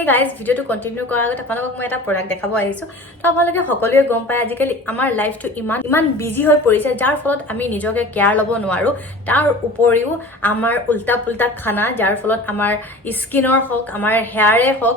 Hey guys, video to continue কৰাৰ আগতে আপোনালোকক মই এটা প্ৰডাক্ট দেখাব আহিছো তো আপোনালোকে সকলোৱে গম পায় আজিকালি আমাৰ লাইফটো ইমান বিজি হৈ পৰিছে যাৰ ফলত আমি নিজকে কেয়াৰ ল'ব নোৱাৰো তাৰ উপৰিও আমাৰ উল্টা পুল্টা খানা যাৰ ফলত আমাৰ স্কিনৰ হক আমাৰ হেয়াৰে হক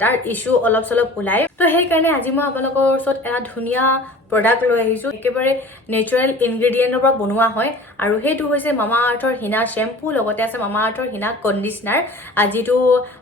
তাৰ ইস্যু অলপ চলপ ওলাই তো সেই কাৰণে আজি মই আপোনালোকৰ ওচৰত এটা ধুনীয়া প্ৰডাক্ট লৈ আহিছো একেবাৰে নেচাৰেল ইনগ্ৰেডিয়েন্টৰ পৰা বনোৱা হয় আৰু হেতু হৈছে মামা আৰ্থৰ হিনা শ্যাম্পু লগতে আছে মামা আৰ্থৰ হিনা কণ্ডিশনাৰ আজিটো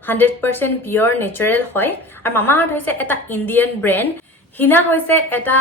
100% পিওৰ নেচাৰেল হয় আৰু মামা আৰ্থ হৈছে এটা ইণ্ডিয়ান ব্ৰেণ্ড হিনা হৈছে এটা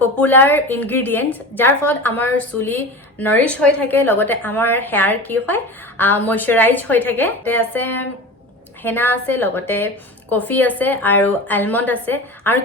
পপুলাৰ ইনগ্ৰেডিয়েন্টস যাৰ ফলত আমাৰ চুলি নাৰিশ হৈ থাকে লগতে আমাৰ হেয়াৰ কি হয় ময়শ্চাৰাইজ হৈ থাকে তে আছে হেনা আছে লগতে কফি আছে আৰু আলমন্ড আছে আৰু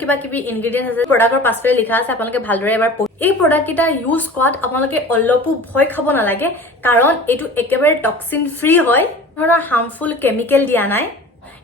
কিবা কিবি ইনগ্ৰেডিয়েন্টস আছে প্ৰডাক্টৰ পাছফালে লিখা আছে আপোনালোকে ভালদৰে এবাৰ এই প্ৰডাক্ট এটা ইউজ কৰাত আপোনালোকে অলপো ভয় খাব নালাগে কাৰণ এইটো একেবাৰে টক্সিন ফ্ৰী হয় ধৰণৰ হাৰ্মফুল কেমিকেল দিয়া নাই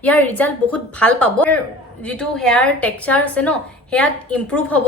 ইয়াৰ ৰিজাল্ট বহুত ভাল পাব যেটো হেয়াৰ টেক্সচাৰ আছে ন হেয়াত ইমপ্ৰুভ হ'ব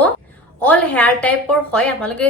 অল হেয়াৰ টাইপৰ হয় আপোনালোকে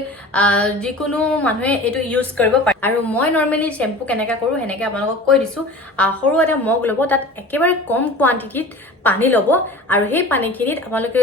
যিকোনো মানুহে এটো ইউজ কৰিব পাৰে আৰু মই নৰমালি শ্যাম্পু কেনেকা কৰো হেনেকে আপোনালোকক কৈ দিছো সৰু এটা মগ লব তাত একেবাৰে কম কোৱান্টিটিত পানী লব আৰু সেই পানীখিনিত আপোনালোকে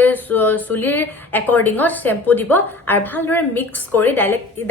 চুলিৰ একৰ্ডিংত শ্যাম্পু দিব আৰু ভালদৰে মিক্স কৰি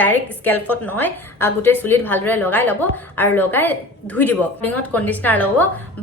ডাইৰেক্ট স্কেল্পত নহয় গুটে চুলিত ভালদৰে লগাই লব আৰু লগাই ধুই দিব ৰিঙত কণ্ডিশনাৰ লব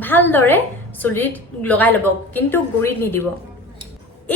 ভালদৰে চুলিত লগাই লব কিন্তু গুৰিত নিদিব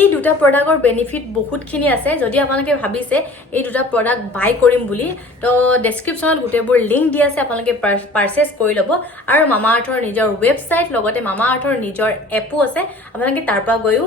এই দুটা প্ৰডাক্টৰ বেনিফিট বহুতখিনি আছে যদি আপোনালোকে ভাবিছে এই দুটা প্ৰডাক্ট বাই কৰিম বুলি তো ডেসক্ৰিপচনত গুটেবোৰ লিংক দি আছে আপোনালোকে পাৰচেজ কৰি ল'ব আৰু মামা আৰ্থৰ নিজৰ ৱেবসাইট লগতে মামা আৰ্থৰ নিজৰ এপো আছে আপোনালোকে তাৰ পৰা গৈও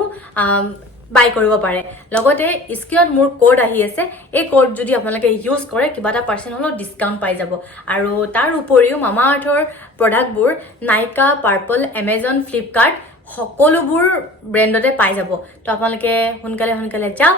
বাই কৰিব পাৰে লগতে স্ক্ৰিনত মোৰ কোড আহি আছে এই কোড যদি আপোনালোকে ইউজ কৰে কিবা এটা % হলো ডিসকাউন্ট পাই যাব আৰু তাৰ উপৰিও মামা আৰ্থৰ প্ৰডাক্টবোৰ নাইকা পাৰ্পল এমাজন ফ্লিপকাৰ্ট সকলোবোৰ ব্ৰেণ্ডতে পাই যাব তো আপোনালোকে সোনকালে যাওক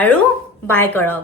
আৰু বাই কৰক